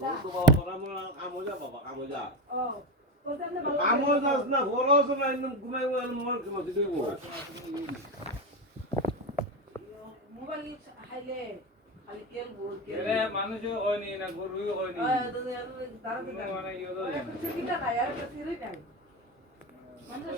তো বাবা বড় আমজা বাবা আমজা ও ওটা না ভালো আমজা না খরচ না একদম ঘুমাই মন কেমন দিবো মোবাইল হাইলে খালি কেল বল এরে মানুষ হয়নি না গরুই হয়নি তারা তো মানে ইয়েলো কিটা না यार সিরি নাই মানুষ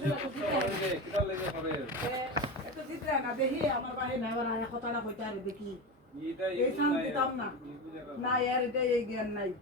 কিটা লেগে করে এত জিতরা না দেখি আমার বাহে নেবার আয়া কথাটা কইতা রে দেখি এটা এই শান্তি দাম না না यार এটা এই জ্ঞান নাই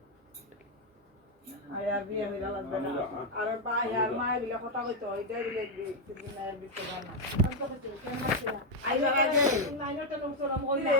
আর বিয়ে হইলা লাগবে না আর বাই আর মায়ের বিলা কথা কইতো এটা বিলে দিন না আর বিতে না আমি তো কইছি কেন না আইবা আগে নাইনটা লোকরা মইলে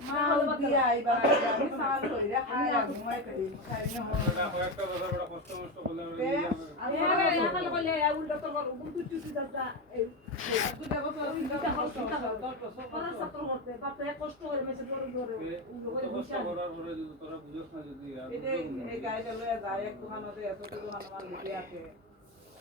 মা দিয়া আইবা আগে আমি সাল কই রে খাই আমি মই কই খাই নি হো এটা কয়েকটা কথা বড় কষ্ট মষ্ট বলে আমি আগে কইলে আউল ডক্টর বুতু চুটি দাদা এই তুই দেখো তো চিন্তা হচ্ছে পড়া ছাত্র করতে বাপে কষ্ট করে মেসে পড়ে ধরে কষ্ট করার পরে যদি তোরা বুঝছ না যদি এটা এই গাইডে লয়ে যায় এক দোকানতে এত দোকান মাল লিখে আছে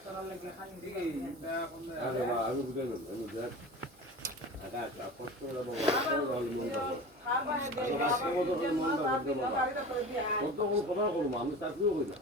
তোরা লাগে খানি ঠিক এটা কোন আরে বাবা আমি বুঝাই না আমি দেখ আগা কষ্ট করে বাবা আর বাহে দে বাবা যে মন বাপ দিন গাড়িটা করে দিয়া কত কথা করব আমি চাকরিও করি না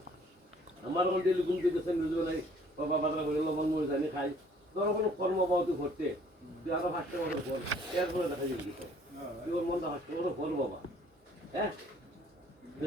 আমার কোন ডেলি ঘুম থেকে সেন রুজু নাই বাবা বাদরা করে লবণ মরে জানি খাই তোর কোনো কর্ম পাওয়াতে করতে তুই আরো ভাবতে বছর পর এরপরে দেখা যাবে কি তুই ওর মনটা ভাবতে বছর পর বাবা হ্যাঁ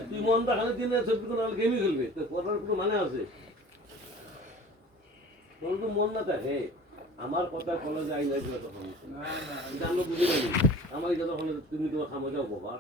তুই মনটা খালি দিনে চব্বিশ ঘন্টা গেমই খেলবে তো করবার কোনো মানে আছে তোর তো মন না থাকে আমার কথা কলেজে আই নাই তখন না না এটা আমরা বুঝি পারি আমার এটা তখন তুমি তোমার খামো যাও বাবা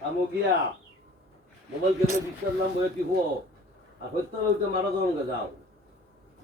খামো গিয়া মোবাইল কেমনে বিশ্বাস নাম বলে কি হো আর হত্যা হইতে মারা যখন যাও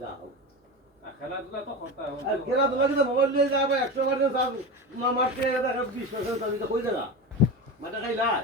যাও খেলাধুলা তো করতে হবে আর খেলাধুলা কিন্তু মোবাইল নিয়ে যাবে 100% চাপ না মারতে এটা 20% চাবি তো কই জায়গা মাথা খাইলাই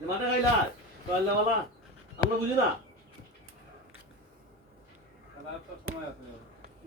মাথা খাইলাই তো আল্লাহওয়ালা আমরা বুঝি না খেলার তো সময় আছে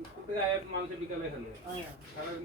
স্কুল থেকে আয় মানুষ বিকালে খেলে খেলার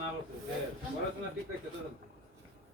না বলছে পড়াশোনা ঠিক রাখছে তো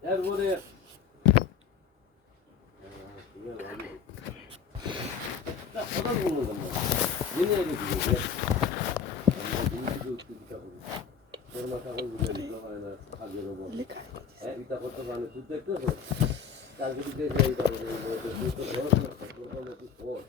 এরপরে কথা বলবো না দিনে আগে দিবে তোর মাথা করে বুঝে দিল হয় না আগে রব হ্যাঁ এটা করতে পারে তুই দেখতে হবে তার যদি দেখে এই করে তুই তো ধরো না তোর বলে তুই পড়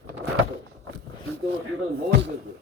তুই তো তোর মোবাইল করছিস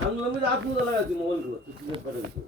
আমি আমি আত্মদা লাগাচ্ছি মোবাইল করো তুই চিন্তা করে দিচ্ছিস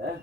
হ্যাঁ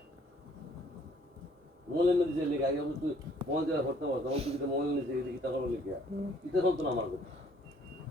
মোবাইলের মধ্যে যে লেখা আগে তুই মোবাইল দেওয়া করতে পারো তখন তুই মোবাইল নিয়ে যে গীতা করো লিখে এটা চলতো না আমার কথা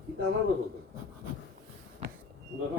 এটা আমার কথা চলতো দেখো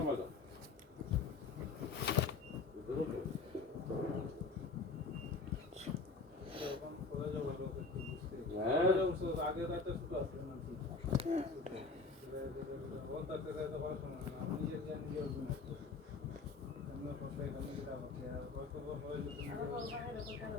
আগে রাতে শুধু আসছে না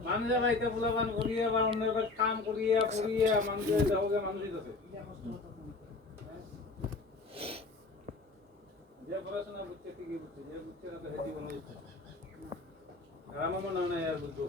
মানুষ ভাইকে বুলাবান করিয়া বা অন্যের কাম করিয়া পড়িয়া মানুষের দেহকে মানুষই আছে যে পড়াশোনা বুঝছে ঠিকই বুঝছে যে বুঝছে না তো হেঁটে কোনো আমার মনে হয় আর বুঝবো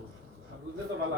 বুঝলে তো ভালো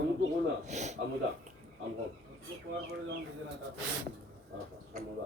আমি তো বলো আমরা আমরা পড়ার পরে যখন বুঝে না তারপরে আমরা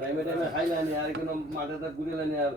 টাইমে টাইমে খাইলানি আর কোনো মাথাটা ঘুরিলানি আর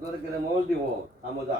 তোর কেটে মোবাইল দিব আমজা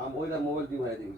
আম হইলে মোবাইল দিব হয়ে দেখি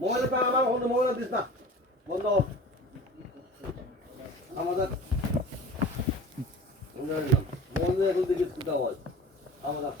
মোবাইল পা আমার হলো মোবাইল দিস না বন্ধ আমাদের মোবাইল এখন দেখি কোথাও আওয়াজ আমাদের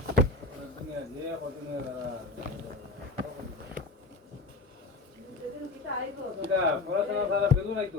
পড়াশোনা তারা বেলু নাই তো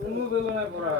কোনো বেলু নাই পড়া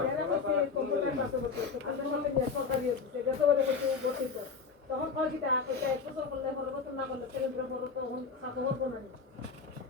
তখন কয় কি টাকা কইতে এক বছর করলে পরে বছর না করলে ছেলে মেয়ে বড় তখন সাথে হবো না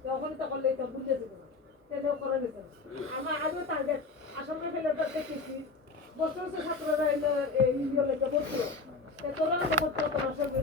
তখন তো করলে এটা বুঝে দেবে সেটাও করে নিতে আমার আজও টার্গেট আসলে ফেলে দেখেছি বছর ছাত্ররা এলো এই ইয়ে লেগে পড়ছিল তোরা তো করতে তোরা সব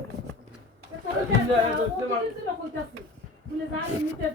বলে যা নিতে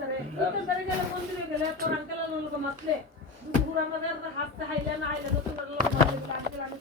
ধরে গেলে মন্দিরে গেলে তোর আঙ্কেল লোক মাতলে দুপুর আমাদের হাতে হাইলে না হাইলে তোর লোক মাতলে আঙ্কেল আমি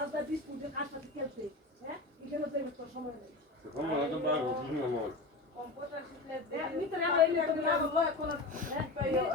রাস্তা 20 ফুটে কার সাথে খেলছে হ্যাঁ এখানে তো একটু সময় নেই আমার তো বার হচ্ছে না আমার কম্পিউটার শিখলে মিত্র আমার এই তো না বললো এখন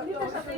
মিত্রের সাথে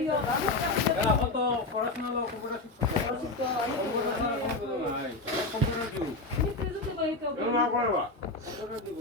এরা কত পড়াশোনা লোক কম্পিউটার শিখছে কম্পিউটার ছাড়া কোনো কিছু নাই কম্পিউটার যুগ মিত্র যদি বই তো কেন না করে বা কম্পিউটার যুগ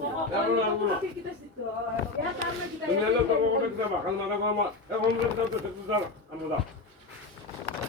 তুমি এলো তো কবে দিবা কাল মাথা কম এখন তো তো তো দাও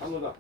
আমরা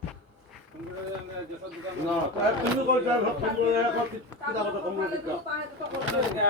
কম্পিউটার যেসব দোকান না তুমি কই যাও সব কম্পিউটার এখন কিতাব তো কম্পিউটার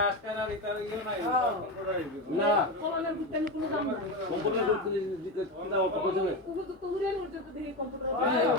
আজকাল আর এটা ইয়ে নাই কম্পিউটার যুগ না কলমের ভিতরে কোনো দাম নাই কম্পিউটার করতে কিতাব তো কইছে তো তুরে উঠে তো দেখি কম্পিউটার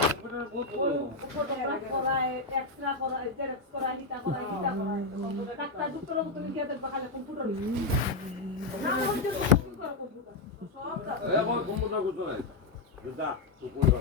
কম্পিউটার বহুত ভালো ফটোগ্রাফ করায় এক্সট্রা করায় জেরক্স করায় হিতা করায় কম্পিউটার ডাক্তার ডক্টর মতো লিখে দেন বাকালে কম্পিউটার না হচ্ছে কম্পিউটার সব এখন কম্পিউটার করতে নাই যা তো কই বা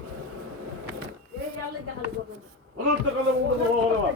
এই আলে দেখালে করবেন অনন্ত কালে কম্পিউটার হলো বা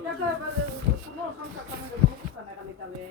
এটা কোনো সংসার করতে কোনো কিছু না খালি তবে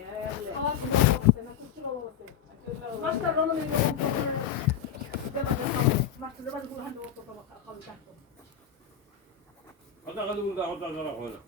আমার ভিডিও করতে না কিছু অবস্থা মাস্টার রমণী মাস্টার দেবান গুলো হান্ডো তো খালি থাকতো কথা কালে উল্টা কথা করা হয় না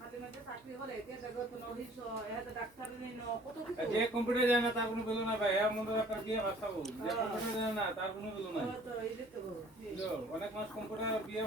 খালি মানে চাকরি হলে এটা দেখো তো নহিস এটা ডাক্তার নেই কত কিছু যে কম্পিউটার জানে না তার কোনো ভ্যালু নাই ভাই এর মধ্যে একটা বিয়ে ভাষাবো যে কম্পিউটার জানে না তার কোনো ভ্যালু নাই তো এই দেখতে গো বুঝছো? অনেক মানুষ কম্পিউটার বিয়ে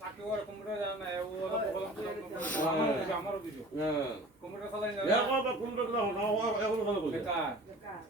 চাকরি করে কম্পিউটার জানে না ও হলো প্রবলেম আমারও কিছু হ্যাঁ কম্পিউটার চালাই না এখন তো কম্পিউটার না এখন ভালো বলছে বেকার বেকার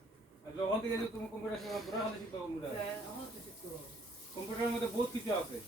আর যখন থেকে যে তুমি কম্পিউটার শিখো পুরো হলে শিখতে কম্পিউটার আমার তো শিখতো কম্পিউটারের মধ্যে বহুত কিছু আছে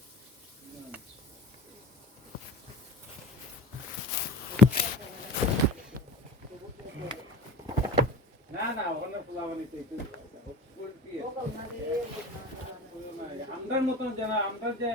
না না ওখানে ফুলাবানিতে একটু আমরার মতন জানা আমরা যে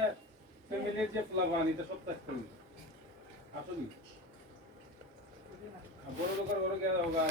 ফ্যামিলির যে ফুলাবানি এটা সব থাকতে হবে আসলে বড় লোকের বড় গেলে হোগা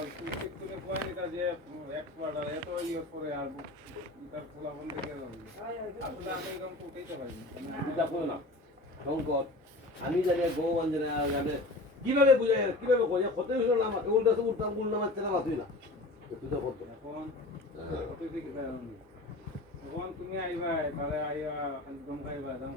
তুমি পয়েন্টটা যে এক্সপার্ট আর এত ইয়ে করে আর তার ফুলাবান থেকে আসলে আমি এরকম উঠাইতে পারি বুঝা পড়ো না সংকট আমি জানি ভগবান জানে কিভাবে বুঝাই কিভাবে কই কত হলো না উল্টা উল্টা উল্টা মারছে না মাতুই না তুই তো কত এখন কত দিকে যাওনি যখন তুমি আইবা তাহলে আইবা দম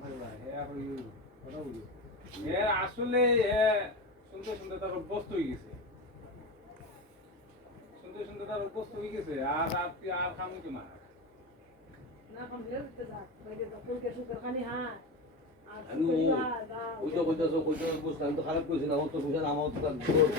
খাইবা হে আর ইউ কথা বুঝো এ আসলে এ শুনতে শুনতে তার অভ্যস্ত হয়ে গেছে শুনতে শুনতে তার অভ্যস্ত হয়ে গেছে আর আপনি আর খামু কি না না কম্পিউটার দিতে যা বাইরে তো কোন কিছু খানি হ্যাঁ আর আমি ওই তো বুঝতাম তো খারাপ কইছি না ও তো বুঝান আমার তো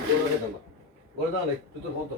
দৌড় খেতাম না করে দাও নাই তুই তো কত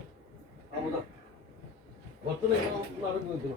আমো দা কত নেই আরো বলছিল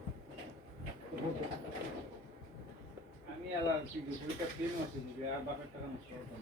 আমি আলাদা দুইটা ফিল্ম আছে যে আর বাপের টাকা নষ্ট করতাম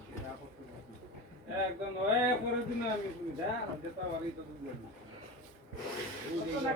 একদম পরের দিন আমি শুনি দা যেটা বাড়ি তো বুঝলাম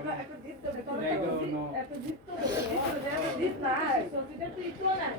না একটা জিত তো একটা জিত তো জিত নাই সফিটার তো ইতো নাই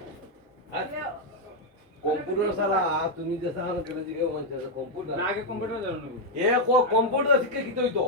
কম্পিউটার সালা তুমি যে সাহায্য করে দিকে মনছে কম্পিউটার না আগে কম্পিউটার জানো না এ কম্পিউটার শিক্ষা কি তো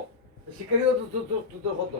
শিক্ষা কি তো তোর কত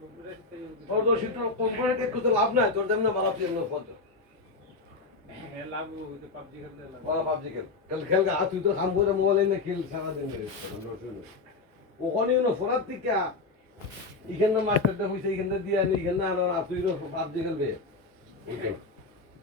কম্পিউটার শিখতে তোর তো শিক্ষা কম্পিউটার কে কত লাভ নাই তোর দাম না বালা তুই এমন কত লাভ হইতে পাবজি খেলতে লাভ বালা পাবজি খেল গা তুই তো কাম করে মোবাইল এনে খেল সারা দিন ওখানে না ফরাত থেকে এখানে মাস্টারটা হইছে এখানে দিয়া নি এখানে আর তুই পাবজি খেলবে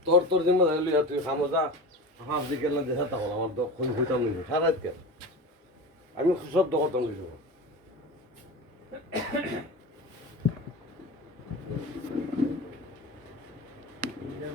তোর জিম্মা ধরলি তুই খামো যা পাবজি খেললাম দেখা তখন আমার দক্ষণ হইতাম নিব সারা রাত আমি সব দখতাম কিছু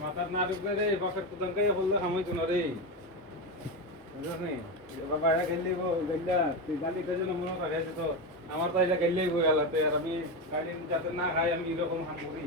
মাথার না ঢুকলে রে বাপের কুদাম কে বললে হামাইতো না রে বুঝছ নি বাবা এটা গেলেই গেলা তুই গালি কাজে না মনে করে তো আমার তো এটা গেলেই বই গেলাতে আর আমি গালি যাতে না খাই আমি এরকম হাম করি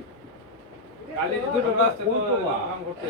গালি যদি তো রাস্তা তো হাম করতে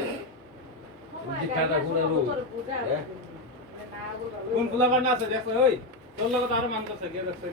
কোন ফুলাবার না আছে দেখো ওই তোর লগত আরো মান করছে গিয়ে দেখছে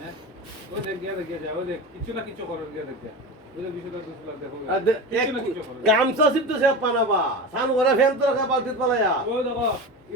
হ্যাঁ ওই দেখ গিয়ে যা ওই দেখ কিছু না কিছু করে গিয়ে দেখ যা ওই বিষয়টা তো ফুলা দেখো কিছু না কিছু করে গামছা সিপতে সে পানাবা সান ঘরে ফ্যান তো রাখা বালতিত পালায়া ওই দেখো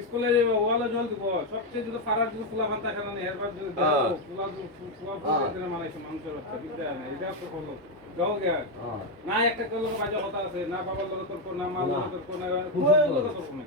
স্কুলে যে ওয়ালা জল দিব সবচেয়ে যদি পাড়ার যদি ফুলা বান্তা খেলা নেই এরপর যদি ফুলা দিলে মানাইছে মানুষের রাস্তা বিদ্যা নেই এটা তো করলো যাও গে না একটা করলো বাজে কথা আছে না বাবার লোক তোর না মা লোক তোর না কোন লোক তোর না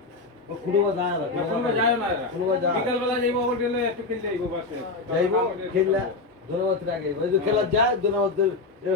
খুড়বা যায় না কোনবা যায় না খুড়বা যায় বিকাল বেলা যাইব ওর গেলে একটু খেললে যাইব বাসে যাইব খেললা ধন্যবাদ আগে ওই যে খেলা যায় ধন্যবাদ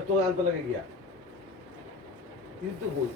তো আনতে লাগে গিয়া কিন্তু বই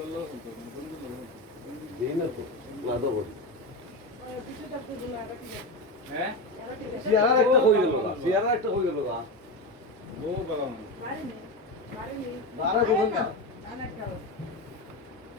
করলেও হতো না, কোন দিন হলো? দিই না তো না তো বলি কিছুটা বুঝলো আর কি হ্যাঁ? আর কি সিয়ারা একটা হয়ে গেল গা সিয়ারা একটা হয়ে গেল গা বহু ভালো মানুষ। বাড়িনি বারা কোন না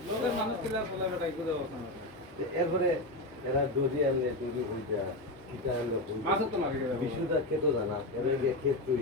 লোকের মানুষ কিলা বলে বেটা একটু দেওয়া না। এরপরে এরা দড়ি আনলে দড়ি হইতা কিটা আনলে মাছ তো মারি গেল। বিশুদা খেতো জানা এবার গিয়ে খেত তুই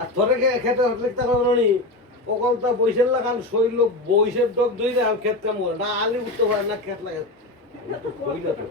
আর তোরে খেতে লিখতে পারো নি অকলতা বৈশের লাগান শৈল বৈশের ডক দই না খেত কাম করে না আলি উঠতে পারে না খেত লাগে কইলা তো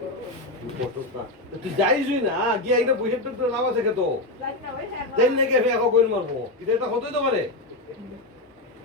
তুই কষ্ট না তুই যাইছই না গিয়ে এটা বৈশের ডক লাভ আছে খেতো তেল নাকি ফে এখন কইল মারবো এটা এটা হতেই তো পারে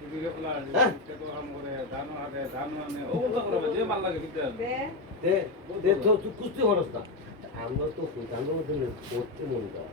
এদিকে ফলা হ্যাঁ? কেতো কাম করে ধান হাতে ধান আনে ওগুলো করে যে মাল লাগে দিতে হবে। দে দে তো তুই কুস্তি হরস না আমরা তো ধানের মধ্যে করতে মন করা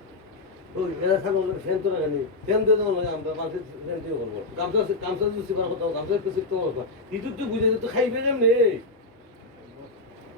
ওই এরা খালো ফ্যান তো রাখেনি ফ্যান দিয়ে দেবো না আমরা মানুষের ফ্যান দিয়ে করবো কামসা যদি সিবার কথা কামসা একটু শিখতে পারবো কিন্তু তুই বুঝে তো খাইবে কেমনি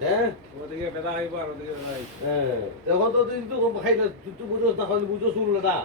হ্যাঁ ওদিকে বেদা আইব আর ওদিকে বেদা আইব। হ্যাঁ তখন তো তুই তো খাইলে তুই তো বুঝোস না খালি বুঝো শুনলে না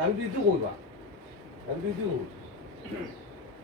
আমি তুই তো কইবা আমি তুই তো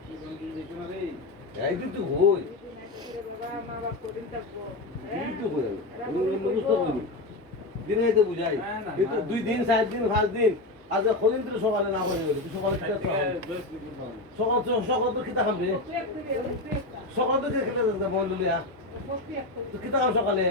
কি কোন কিছু দেখছো না রে? এই তুই তো কই বাবা মা বাপ কোদিন থাকবো তুই তো কই আমি মানুষ তো কইনি দিনে তো বুঝাই না, না, কিন্তু না। 2 দিন 4 দিন 5 দিন আজ কদিন তো সকালে না করে তুই সকালে আজ খেতে থেকে 10 দিন হবে। সকাল তো কিতা খাবে সকাল তো খেতে যেতে বল লিয়া তো কিতা খাম সকালে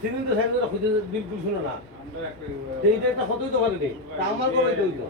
সেদিন তো সাইড খুঁজে বিলকুল শুনে না আমরা একটা এইটা একটা হতেই তো পারেনি তা আমার করে তো হইতো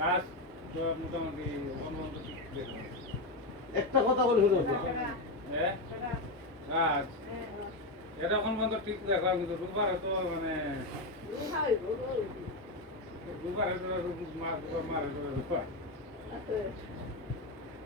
গাছ তো মোটামুটি অনুমত ঠিক দেখলাম। একটা কথা বলে শুনে হ্যাঁ? গাছ এটা এখন পর্যন্ত ঠিক দেখলাম কিন্তু রোববার তো মানে রোববার মারে রোববার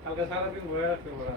কালকে সারাদিন ভরে রাখতে পারা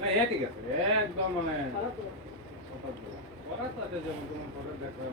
না এ ঠিক আছে একদম মানে কথা বলা ওরা তো আছে যেমন তোমার পরে দেখলাম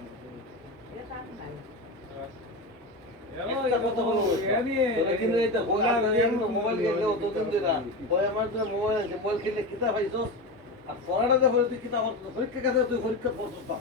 একটা কথা বলো কিন্তু এটা মোবাইল খেললে অতদিন ধরে ওই আমার তো মোবাইল খেললে কিতা পাইছো আর পড়াটা দেখো তুই কিতা করতো পরীক্ষা কাছে তুই পরীক্ষা করছিস না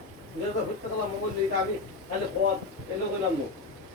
পরীক্ষা করলাম মোবাইল নিয়ে আমি খালি খাওয়া এলো করলাম না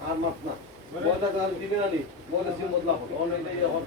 আর মাপ না মোবাইলটা তার দিবে না নি মোবাইলের সিম বদলা হতো অনেকটাই এখন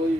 ওই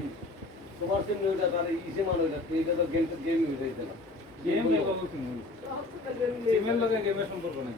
তোমার সিম নেই ওটা তার ইসে মান ওইটা এইটা তো গেমই হয়ে যাইছে না গেম দেখো সিমের লগে গেমের সম্পর্ক নেই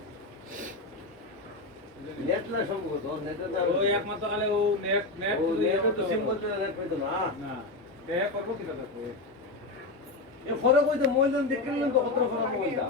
নেট না সম্ভবত নেটের ওই একমাত্র খালি ও নেট নেট নেটে তো সিম বলতে নেট পাইতো না না তে করবো কি দাদা তো এ ফরে কইতে মোবাইল দেখলেন তো কত ফরে মোবাইলটা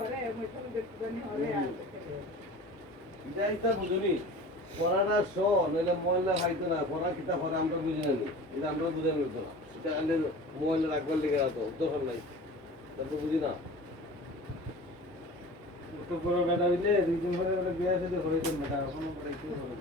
এটা একটা বুঝুনি পড়াটা শ নইলে মোবাইলটা খাইতো না পড়া কিতা পড়া আমরা বুঝি না এটা আমরা বুঝে নিতো না এটা আনলে মোবাইল রাখবার লেগে রাখতো দরকার নাই তারপর বুঝি না তো বড় বেটা হইলে দুই দিন পরে ওরা বিয়ে আছে তো হইতো বেটা কোনো পরে কি হবে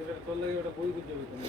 এটা তোর লাগে ওটা বই বুঝতে হইতো না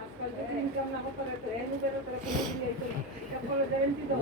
আজকাল যদি ইনকাম না করতে তো এনে বেরো করে কোনো দিন এই তো এটা করে দেবেন কি তো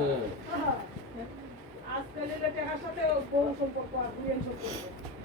আজকাল এর টাকার সাথে বড় সম্পর্ক আর দুইয়ের সম্পর্ক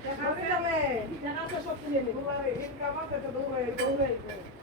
টাকা আছে সব কিনে নেবে ইনকাম আছে তো দৌড়ে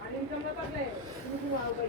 আর ইনকাম না থাকলে তুমি কোনো আউবাই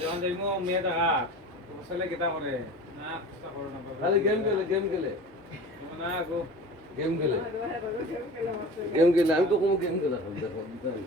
যখন যাইমো মেয়ে দেখা তোমার ছেলে কিতা করে না চেষ্টা করো না খালি গেম খেলে না গো গেম খেলে গেম খেলে আমি তো কোনো গেম খেলা খালি দেখো জানি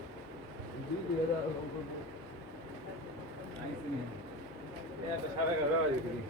আইছি নি এটা সারা ঘরে বাড়ি করি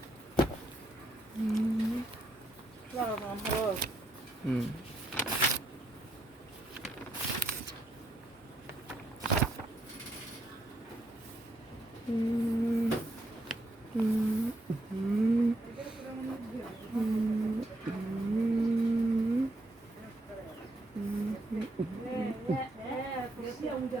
বেশি আমুজা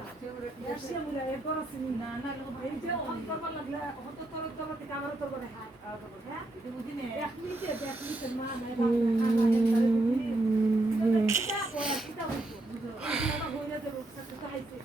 বেশি আমুজা একবার আসেনি না না এই যে অন করবার লাগলে হয়তো তোর তোর থেকে আমার তোর করে হাত হ্যাঁ এটা বুঝি না এক মিনিটে মা নাই বাপ নাই খানা হেন করে বুঝি কিটা ওরা কিটা হইতো বুঝো আমরা হইলে তো রোজটা তো খাইছে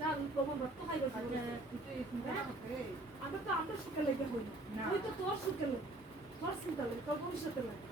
চাল তোমার ভাত তো খাইবে আমরা সুখে লেগে হই না ওই তো তোর সুখে লেগে তোর চিন্তা লেগে তোর ভবিষ্যতে লেগে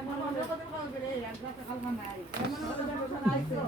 মনে কথা কথা করে একবার কাল নাই মনে কথা আইছো